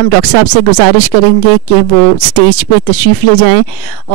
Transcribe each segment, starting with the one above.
हम डॉक्टर साहब से गुजारिश करेंगे कि वो स्टेज पे तशरीफ़ ले जाएं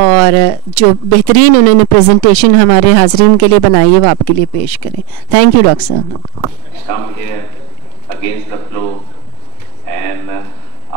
और जो बेहतरीन उन्होंने प्रेजेंटेशन हमारे हाजरीन के लिए बनाई है वो आपके लिए पेश करें। थैंक यू डॉक्टर साहब। Come here against the flow and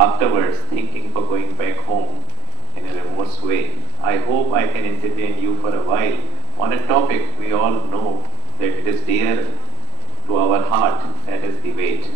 afterwards thinking for going back home in a remorse way. I hope I can entertain you for a while on a topic we all know that it is dear to our heart, that is the weight.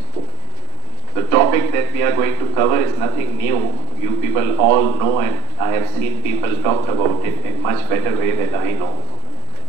The topic that we are going to cover is nothing new. You people all know, and I have seen people talk about it in much better way than I know.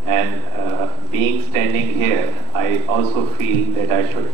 And being standing here, I also feel that I should,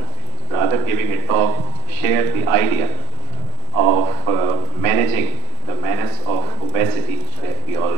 rather giving a talk, share the idea of managing the menace of obesity that we all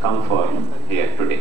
come for here today.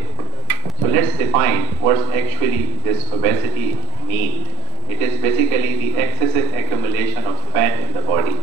So let's define what's actually this obesity mean. It is basically the excessive accumulation of fat in the body.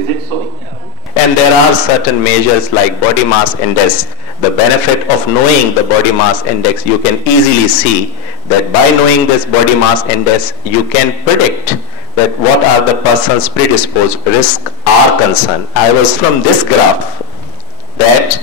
Is it so? And there are certain measures like body mass index. The benefit of knowing the body mass index, you can easily see that by knowing this body mass index, you can predict that what are the person's predisposed risk are concerned. I was from this graph that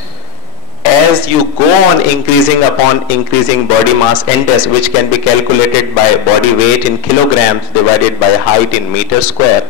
as you go on increasing body mass index, which can be calculated by body weight in kilograms divided by height in meter square,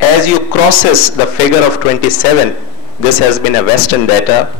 as you crosses the figure of 27, this has been a Western data,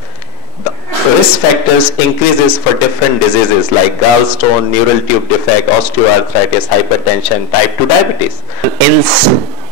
the risk factors increases for different diseases like gallstone, neural tube defect, osteoarthritis, hypertension, type 2 diabetes. Ins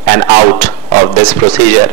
and out of this procedure,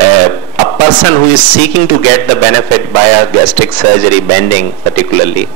a person who is seeking to get the benefit by a gastric surgery, bending particularly,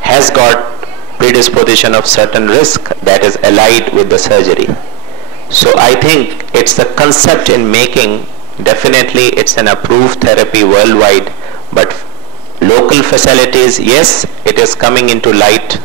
has got predisposition of certain risk that is allied with the surgery. So I think it's the concept in making, definitely it's an approved therapy worldwide, but local facilities, yes, it is coming into light.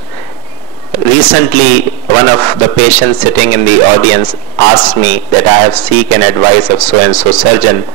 Recently, one of the patients sitting in the audience asked me that I have seek an advice of so-and-so surgeon.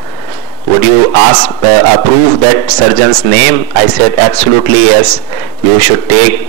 Would you approve that surgeon's name? I said, absolutely yes. You should take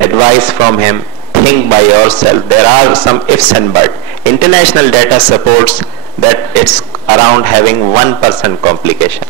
advice from him. Think by yourself. There are some ifs and buts. International data supports that it's around having 1% complication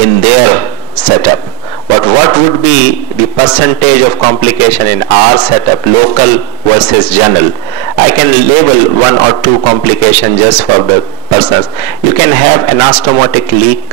in their setup. But what would be the percentage of complication in our setup, local versus general? I can label 1 or 2 complications just for the persons. You can have anastomotic leak.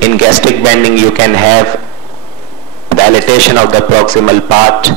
In gastric bending, you can have dilatation of the proximal part.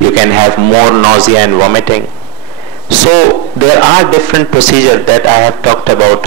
You can have more nausea and vomiting. So there are different procedures that I have talked about.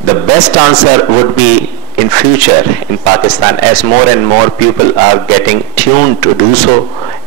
The best answer would be in future in Pakistan, as more and more people are getting tuned to do so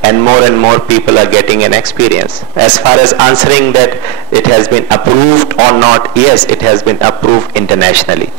and more people are getting an experience. As far as answering that it has been approved or not, yes, it has been approved internationally.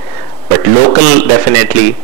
But local, definitely,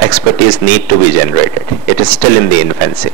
expertise need to be generated. It is still in the infancy.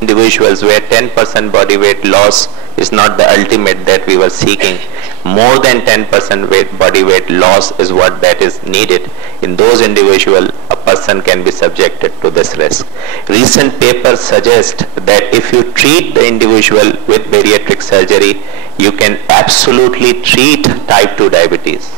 Individuals where 10% body weight loss is not the ultimate that we were seeking. More than 10% body weight loss is what that is needed. In those individuals, a person can be subjected to this risk. Recent papers suggest that if you treat the individual with bariatric surgery, you can absolutely treat type 2 diabetes.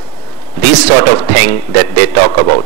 These sort of thing that they talk about.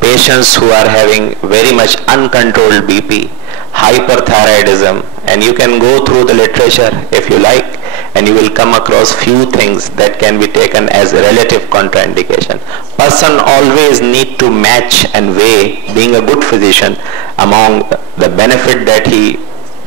Patients who are having very much uncontrolled BP, hyperthyroidism, and you can go through the literature if you like, and you will come across few things that can be taken as relative contraindication. Person always need to match and weigh, being a good physician, among the benefit that he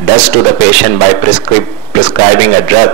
does to the patient by prescribing a drug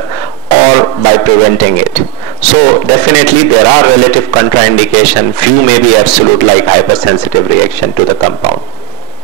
or by preventing it. So definitely there are relative contraindication. Few may be absolute, like hypersensitive reaction to the compound.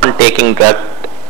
On taking drug,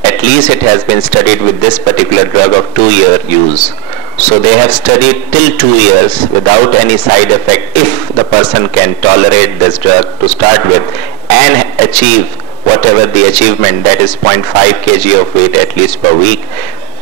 at least it has been studied with this particular drug of 2-year use. So they have studied till 2 years without any side effect if the person can tolerate this drug to start with and achieve whatever the achievement, that is 0.5 kg of weight at least per week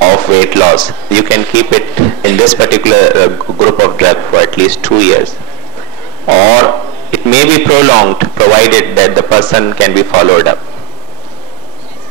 of weight loss. You can keep it in this particular group of drug for at least 2 years. Or it may be prolonged provided that the person can be followed up.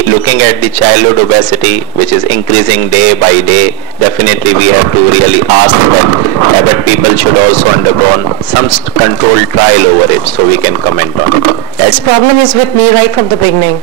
looking at the childhood obesity, which is increasing day by day, definitely we have to really ask that but people should also undergo some controlled trial over it, so we can comment on it. This problem is with me right from the beginning.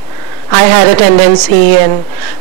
I had a tendency,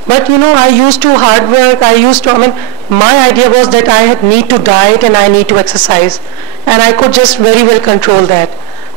but you know, I used to hard work. My idea was that I need to diet and I need to exercise, and I could just very well control that.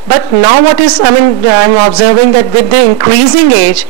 But now I'm observing that with the increasing age,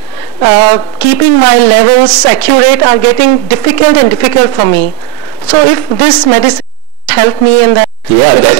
keeping my levels accurate are getting difficult for me. So if this medicine help me in that,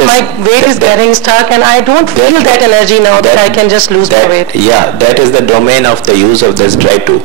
my weight is getting stuck and I don't feel that energy now that I can just lose my weight. Yeah, that is the domain of the use of this drug too.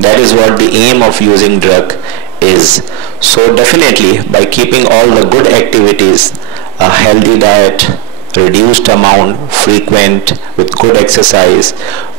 That is what the aim of using drug is. So definitely by keeping all the good activities, a healthy diet, reduced amount, frequent, with good exercise,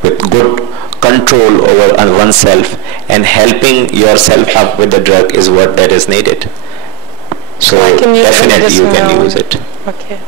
with good control over oneself, and helping yourself up with the drug is what that is needed. So definitely you can use it. Okay.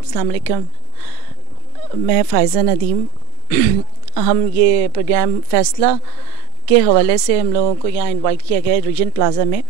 अस्सलाम वालेकुम, मैं फ़ाइज़ा नदीम। हम ये प्रोग्राम फ़ैसला के हवाले से हम लोगों को यहाँ इनवाइट किया गया है रीजन प्लाज़ा में।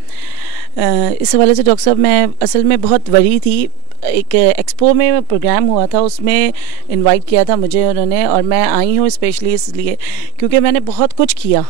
इस हवाले से डॉक्टर साहब, मैं असल में बहुत वरी थी। एक एक्सपो में प्रोग्राम हुआ था, उसमें इनवाइट किया था मुझे उन्होंने, और मैं आई हूँ स्पेशली इसलिए क्योंकि मैंने बहुत कुछ किया,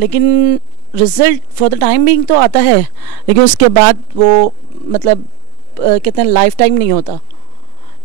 लेकिन result for the time being तो आता है, लेकिन उसके बाद वो मतलब कहते हैं लाइफ टाइम नहीं होता।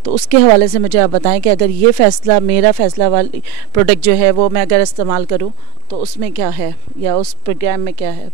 तो उसके हवाले से मुझे आप बताएं कि अगर ये फ़ैसला, मेरा फ़ैसला वाली प्रोडक्ट जो है वो मैं अगर इस्तेमाल करूं तो उसमें क्या है, या उस प्रोग्राम में क्या है।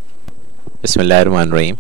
बिस्मिल्लाहिर्रहमानिर्रहीम।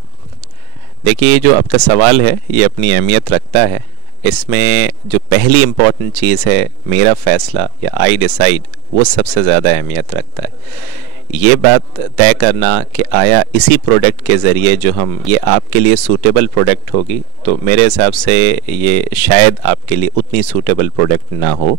देखिए, ये जो आपका सवाल है ये अपनी अहमियत रखता है। इसमें जो पहली इम्पॉर्टेंट चीज़ है, मेरा फ़ैसला या आई डिसाइड, वो सबसे ज़्यादा अहमियत रखता है। ये बात तय करना कि आया इसी प्रोडक्ट के ज़रिए जो हम, ये आपके लिए सूटेबल प्रोडक्ट होगी, तो मेरे हिसाब से ये शायद आपके लिए उतनी सूटेबल प्रोडक्ट ना हो।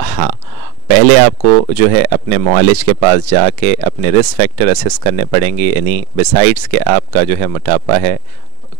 हाँ, पहले आपको जो है अपने मुआलिज के पास जाके अपने रिस्क फैक्टर असेस करने पड़ेंगे, यानी बिसाइड्स के आपका जो है मोटापा है,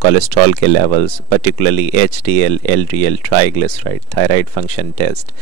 कोलेस्ट्रॉल के levels, particularly HDL, LDL, triglyceride, thyroid function test,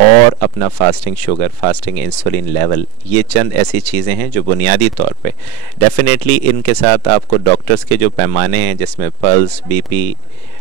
और अपना fasting sugar, fasting insulin level. ये चंद ऐसी चीज़ें हैं जो बुनियादी तौर पे डेफिनेटली, इनके साथ आपको डॉक्टर्स के जो पैमाने हैं जिसमें पल्स, BP,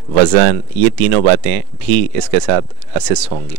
वज़न, ये तीनों बातें भी इसके साथ असिस होंगी।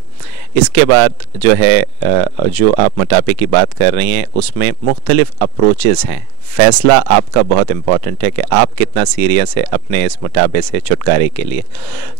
इसके बाद जो है जो आप मोटापे की बात कर रही हैं, उसमें मुख्तलिफ अप्रोचेस हैं। फ़ैसला आपका बहुत इम्पॉर्टेंट है कि आप कितना सीरियस है अपने इस मोटापे से छुटकारे के लिए।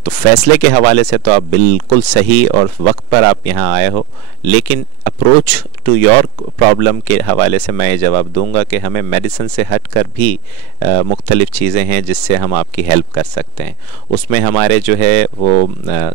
तो फ़ैसले के हवाले से तो आप बिल्कुल सही और वक्त पर आप यहाँ आए हो, लेकिन अप्रोच टू योर प्रॉब्लम के हवाले से मैं ये जवाब दूंगा कि हमें मेडिसिन से हट कर भी मुख्तलिफ चीज़ें हैं जिससे हम आपकी हेल्प कर सकते हैं। उसमें हमारे जो है वो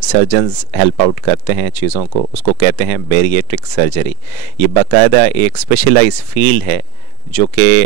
सर्जन्स हेल्प आउट करते हैं चीज़ों को, उसको कहते हैं बेरिएट्रिक सर्जरी। ये बाकायदा एक स्पेशलाइज्ड फील्ड है जो कि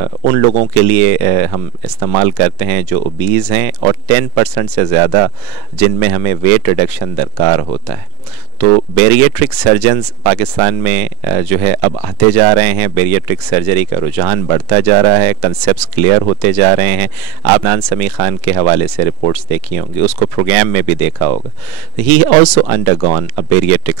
उन लोगों के लिए हम इस्तेमाल करते हैं जो ओबीज़ हैं और 10% से ज़्यादा जिनमें हमें वेट रिडक्शन दरकार होता है। तो बेरिएट्रिक सर्जन्स पाकिस्तान में जो है अब आते जा रहे हैं, बेरिएट्रिक सर्जरी का रुझान बढ़ता जा रहा है, कंसेप्ट्स क्लियर होते जा रहे हैं। आप नान समी खान के हवाले से रिपोर्ट्स देखी होंगी, उसको प्रोग्राम में भी देखा होगा। He also undergone a bariatric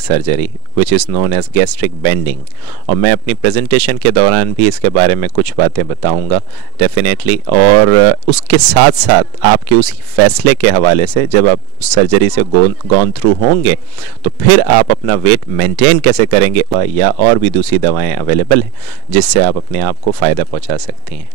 surgery which is known as gastric banding, और मैं अपनी प्रेजेंटेशन के दौरान भी इसके बारे में कुछ बातें बताऊँगा डेफिनेटली। और उसके साथ साथ आपके उसी फैसले के हवाले से जब आप सर्जरी से गॉन थ्रू होंगे तो फिर आप अपना वेट मेंटेन कैसे करेंगे, या और भी दूसरी दवाएं अवेलेबल हैं जिससे आप अपने आप को फ़ायदा पहुंचा सकती हैं।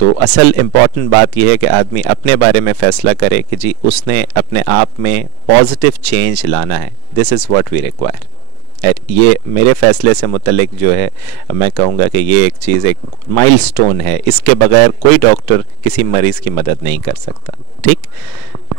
तो असल इम्पॉर्टेंट बात यह है कि आदमी अपने बारे में फ़ैसला करे कि जी उसने अपने आप में पॉजिटिव चेंज लाना है। This is what we require. ये मेरे फ़ैसले से मुतल्लिक जो है मैं कहूँगा कि ये एक चीज़, एक माइलस्टोन है, इसके बगैर कोई डॉक्टर किसी मरीज़ की मदद नहीं कर सकता। ठीक,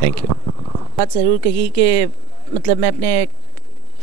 थैंक यू। बात ज़रूर कही कि मतलब मैं अपने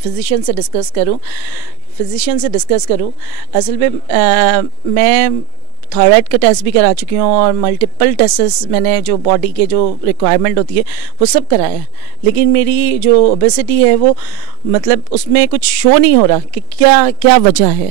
फिजिशियन से डिस्कस करूं। असल में मैं थायराइड का टेस्ट भी करा चुकी हूँ और मल्टीपल टेस्ट मैंने जो बॉडी के जो रिक्वायरमेंट होती है वो सब कराया है, लेकिन मेरी जो ओबेसिटी है वो मतलब उसमें कुछ शो नहीं हो रहा कि क्या वजह है।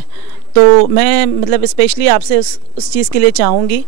तो मैं मतलब स्पेशली आपसे उस चीज़ के लिए चाहूँगी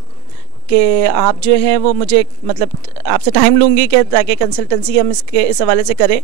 कि आप जो है वो मुझे मतलब आपसे टाइम लूँगी कि ताकि कंसल्टेंसी हम इस हवाले से करें,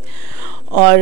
और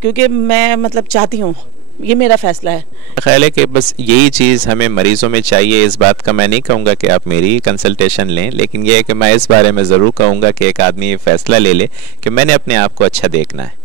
क्योंकि मैं मतलब चाहती हूँ, ये मेरा फ़ैसला है। ख्याल है कि बस यही चीज़ हमें मरीज़ों में चाहिए। इस बात का मैं नहीं कहूँगा कि आप मेरी कंसल्टेशन लें, लेकिन यह है कि मैं इस बारे में ज़रूर कहूँगा कि एक आदमी ये फ़ैसला ले ले कि मैंने अपने आप को अच्छा देखना है।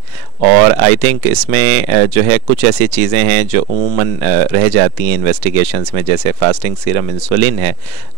और आई थिंक इसमें जो है कुछ ऐसी चीज़ें हैं जो उमूमन रह जाती हैं इन्वेस्टिगेशंस में, जैसे फास्टिंग सीरम इंसुलिन है,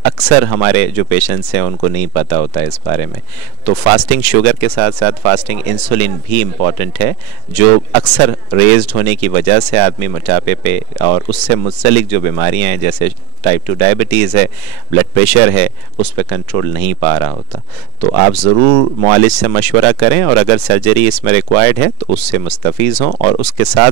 अक्सर हमारे जो पेशेंट्स हैं उनको नहीं पता होता है इस बारे में। तो फास्टिंग शुगर के साथ साथ फास्टिंग इंसुलिन भी इम्पॉर्टेंट है, जो अक्सर रेज्ड होने की वजह से आदमी मोटापे पे और उससे मुंसलिक जो बीमारियां हैं जैसे टाइप 2 डायबिटीज़ है, ब्लड प्रेशर है, उस पर कंट्रोल नहीं पा रहा होता। तो आप ज़रूर मुआलिज से मशवरा करें, और अगर सर्जरी इसमें रिक्वायर्ड है तो उससे मुस्तफ़ीज़ हों, और उसके साथ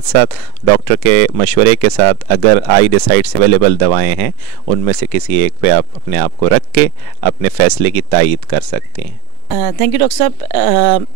साथ डॉक्टर के मशवरे के साथ अगर आई डिसाइड से अवेलेबल दवाएं हैं उनमें से किसी एक पे आप अपने आप को रख के अपने फ़ैसले की तायीद कर सकते हैं। थैंक यू डॉक्टर साहब।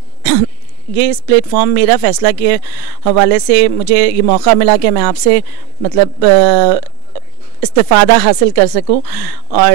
ये इस प्लेटफॉर्म मेरा फ़ैसला के हवाले से मुझे ये मौका मिला कि मैं आपसे मतलब इस्तिफ़ादा हासिल कर सकूं, और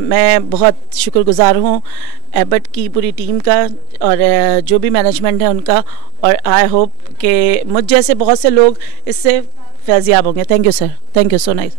मैं बहुत शुक्रगुज़ार हूं एबट की पूरी टीम का और जो भी मैनेजमेंट है उनका, और आई होप कि मुझ जैसे बहुत से लोग इससे फैज़याब होंगे। Thank you sir, thank you so nice.